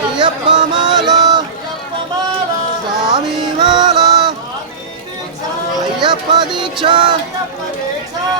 అయ్యప్ప మాల స్వామి మాల అయ్యప్ప దీక్ష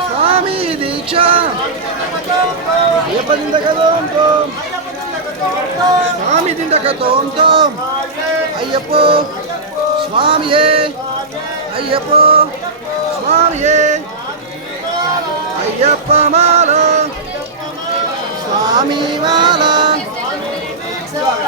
స్వామి దీక్ష అయ్యప్ప దిందకదోం తోం స్వామి దిందకదోం తోం అయ్యప్పో స్వామియే అయ్యప్పో స్వామియే అయ్యప్ప మాల స్వామి మాల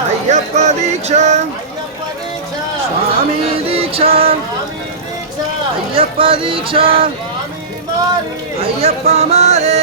అయ్యప్ప దీక్ష స్వామి దీక్ష అయ్యప్ప దీక్ష అయ్యప్ప మారే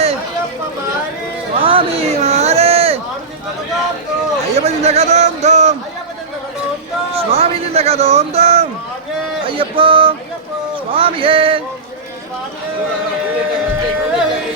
స్వామి మారే అయ్యప్ప దిందకదోం తోం స్వామి దిందకదోం తోం అయ్యప్ప స్వామియే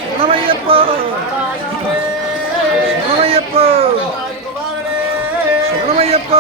శరణమయ్యప్ప శరణమయ్యప్ప శరణమయ్యప్ప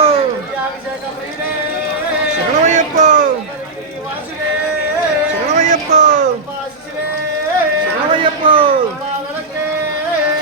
శరణమయ్యప్ప శరణమయ్యప్ప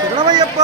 శరణమయ్యప్ప శరణమయ్యప్ప శరణమయ్యప్ప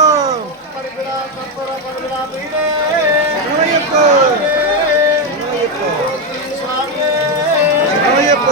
శరణమయ్యప్ప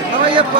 శరణమయ్యప్ప శరణమయ్యప్ప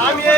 అమ్మ